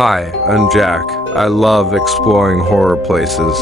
Hi, I'm Jack. I love exploring horror places.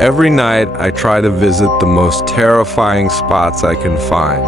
Every night, I try to visit the most terrifying spots I can find.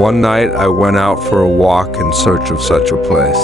One night, I went out for a walk in search of such a place.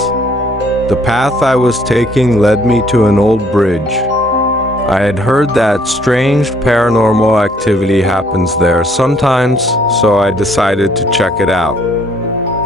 The path I was taking led me to an old bridge. I had heard that strange paranormal activity happens there sometimes, so I decided to check it out.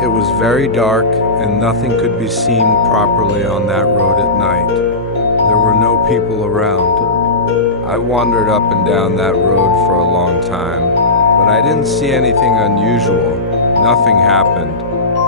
It was very dark and nothing could be seen properly on that road at night. There were no people around. I wandered up and down that road for a long time, but I didn't see anything unusual. Nothing happened,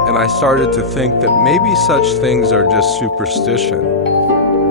and I started to think that maybe such things are just superstition.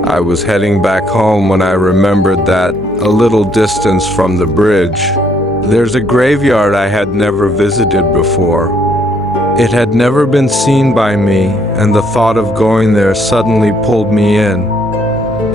I was heading back home when I remembered that a little distance from the bridge, there's a graveyard I had never visited before. It had never been seen by me, and the thought of going there suddenly pulled me in.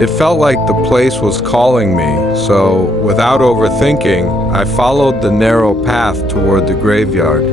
It felt like the place was calling me, so without overthinking, I followed the narrow path toward the graveyard.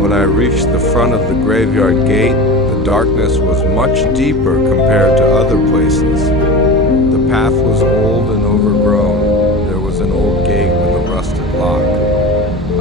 When I reached the front of the graveyard gate, the darkness was much deeper compared to other places. The path was old and overgrown. There was an old gate with a rusted lock.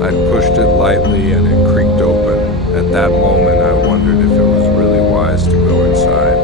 I pushed it lightly and it creaked open. At that moment, I wondered if it was really wise to go inside,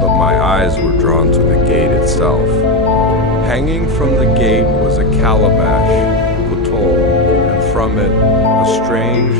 but my eyes were drawn to the gate itself. Hanging from the gate was a calabash, potol, and from it, a strange,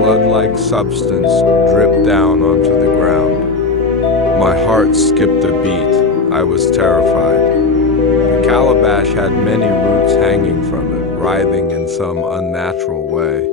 blood-like substance dripped down onto the ground. My heart skipped a beat. I was terrified. The calabash had many roots hanging from it, writhing in some unnatural way.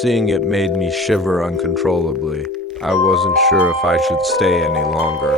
Seeing it made me shiver uncontrollably. I wasn't sure if I should stay any longer.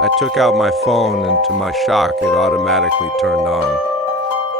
I took out my phone and to my shock, it automatically turned on.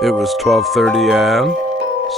It was 12:30 a.m.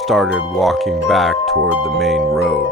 Started walking back toward the main road.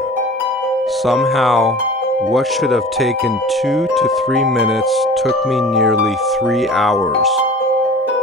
Somehow, what should have taken 2 to 3 minutes took me nearly 3 hours.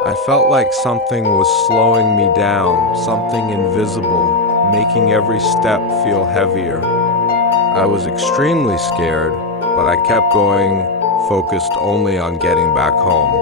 I felt like something was slowing me down, something invisible, making every step feel heavier. I was extremely scared, but I kept going, focused only on getting back home.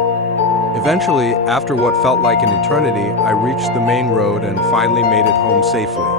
Eventually, after what felt like an eternity, I reached the main road and finally made it home safely.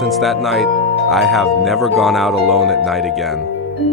Since that night, I have never gone out alone at night again.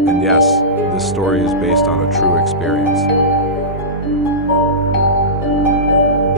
And yes, this story is based on a true experience.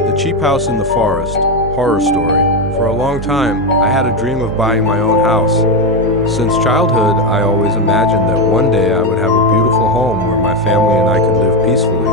The Cheap House in the Forest, horror story. For a long time, I had a dream of buying my own house. Since childhood, I always imagined that one day I would have a beautiful home where my family and I could live peacefully.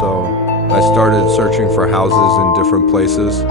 So, I started searching for houses in different places.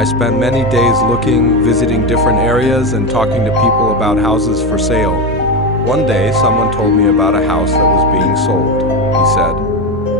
I spent many days looking, visiting different areas, and talking to people about houses for sale. One day, someone told me about a house that was being sold. He said,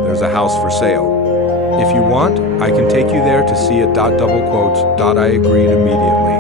"There's a house for sale. If you want, I can take you there to see it. I agreed immediately.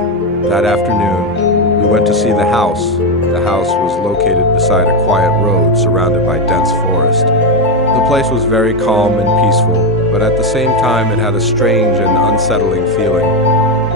That afternoon, we went to see the house. The house was located beside a quiet road surrounded by dense forest. The place was very calm and peaceful, but at the same time it had a strange and unsettling feeling.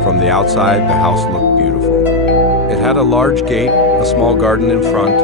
From the outside, the house looked beautiful. It had a large gate, a small garden in front,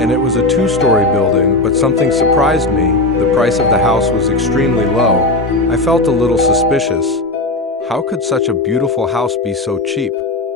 and it was a 2-story building, but something surprised me. The price of the house was extremely low. I felt a little suspicious. How could such a beautiful house be so cheap?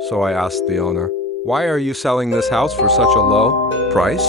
So I asked the owner, "Why are you selling this house for such a low price?"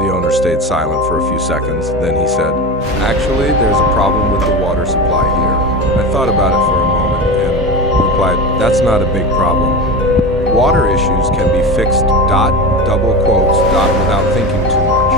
The owner stayed silent for a few seconds. Then he said, "Actually, there's a problem with the water supply here." I thought about it for a moment and replied, "That's not a big problem. Water issues can be fixed, without thinking too much."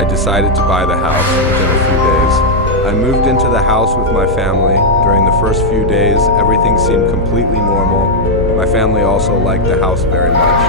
I decided to buy the house within a few days. I moved into the house with my family. During the first few days, everything seemed completely normal. My family also liked the house very much.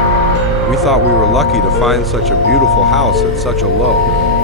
We thought we were lucky to find such a beautiful house at such a low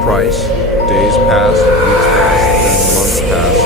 price. Days passed, weeks passed, then months passed.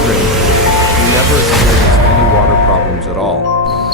Strangely, we never experienced any water problems at all.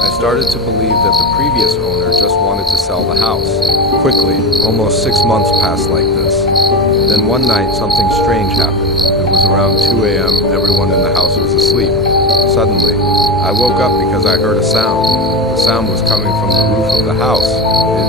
I started to believe that the previous owner just wanted to sell the house. Quickly, almost 6 months passed like this. Then one night, something strange happened. It was around 2 a.m. Everyone in the house was asleep. Suddenly, I woke up because I heard a sound. The sound was coming from the roof of the house.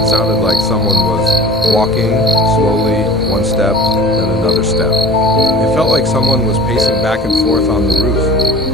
It sounded like someone was walking slowly, One step, then another step. It felt like someone was pacing back and forth on the roof.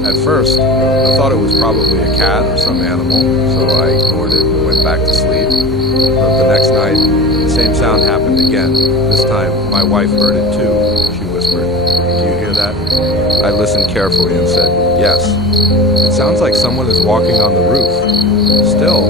At first, I thought it was probably a cat or some animal, so I ignored it and went back to sleep. But the next night, the same sound happened again. This time, my wife heard it too. She whispered, "Do you hear that?" I listened carefully and said, "Yes. It sounds like someone is walking on the roof." Still,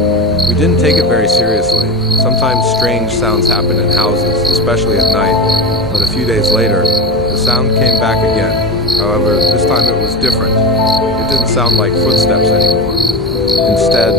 we didn't take it very seriously. Sometimes strange sounds happen in houses, especially at night. But a few days later, the sound came back again. However, this time it was different. It didn't sound like footsteps anymore. Instead,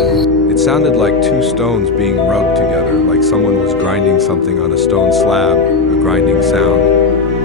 it sounded like two stones being rubbed together, like someone was grinding something on a stone slab, a grinding sound,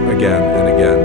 again and again.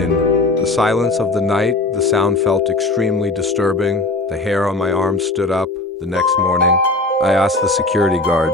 In the silence of the night, the sound felt extremely disturbing. The hair on my arm stood up. The next morning, I asked the security guard,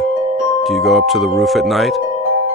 "Do you go up to the roof at night?"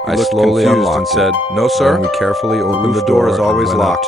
I slowly unlocked and said, "No, sir." We carefully opened the door is always locked.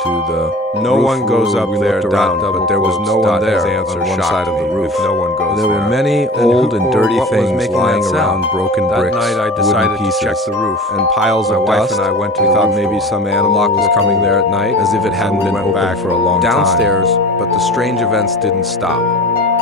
No one goes up there. But there was no one there on one side of the roof. No one goes there. There were many old and dirty things lying around, broken bricks, that night I decided to check the roof, and piles of dust. And I went to thought maybe some animal was coming there at night, as if it hadn't been opened for a long time. Downstairs, but the strange events didn't stop.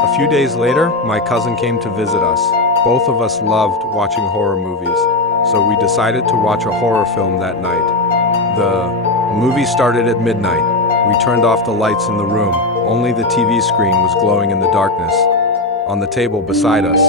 A few days later, my cousin came to visit us. Both of us loved watching horror movies, so we decided to watch a horror film that night. The movie started at midnight. We turned off the lights in the room. Only the TV screen was glowing in the darkness. On the table beside us,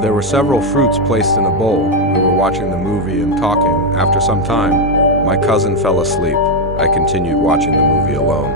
there were several fruits placed in a bowl. We were watching the movie and talking. After some time, my cousin fell asleep. I continued watching the movie alone.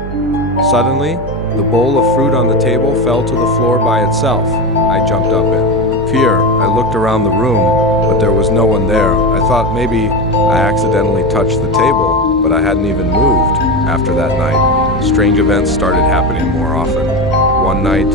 Suddenly, the bowl of fruit on the table fell to the floor by itself. I jumped up in fear. I looked around the room, but there was no one there. I thought maybe I accidentally touched the table, but I hadn't even moved. After that night, strange events started happening more often. One night,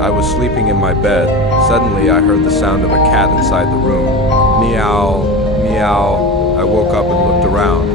I was sleeping in my bed. Suddenly, I heard the sound of a cat inside the room. Meow, meow. I woke up and looked around,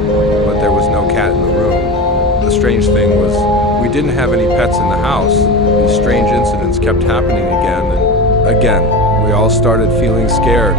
but there was no cat in the room. The strange thing was, we didn't have any pets in the house. These strange incidents kept happening again and again. We all started feeling scared.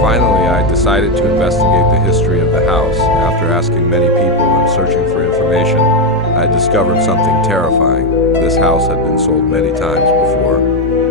Finally, I decided to investigate the history of the house. After asking many people and searching for information, I discovered something terrifying. This house had been sold many times before.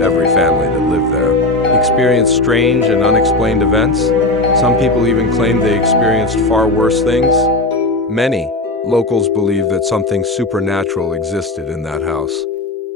Every family that lived there experienced strange and unexplained events. Some people even claimed they experienced far worse things. Many locals believed that something supernatural existed in that house.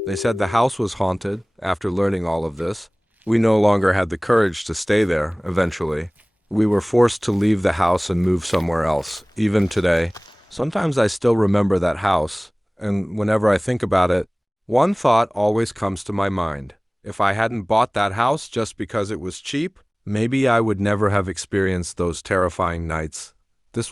They said the house was haunted. After learning all of this, we no longer had the courage to stay there. Eventually, we were forced to leave the house and move somewhere else. Even today, sometimes I still remember that house, and whenever I think about it, one thought always comes to my mind. If I hadn't bought that house just because it was cheap, maybe I would never have experienced those terrifying nights. This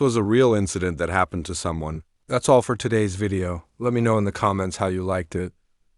was a real incident that happened to someone. That's all for today's video. Let me know in the comments how you liked it.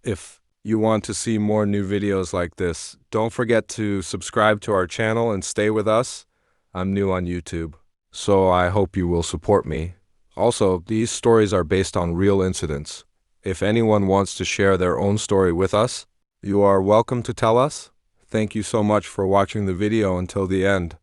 If you want to see more new videos like this, don't forget to subscribe to our channel and stay with us. I'm new on YouTube, so I hope you will support me. Also, these stories are based on real incidents. If anyone wants to share their own story with us, you are welcome to tell us. Thank you so much for watching the video until the end.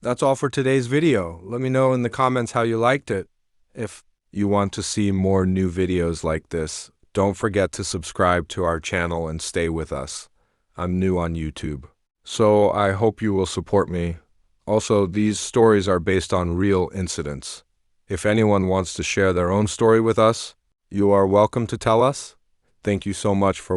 That's all for today's video. Let me know in the comments how you liked it. If you want to see more new videos like this, don't forget to subscribe to our channel and stay with us. I'm new on YouTube, so I hope you will support me. Also, these stories are based on real incidents. If anyone wants to share their own story with us, you are welcome to tell us. Thank you so much for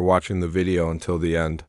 watching the video until the end.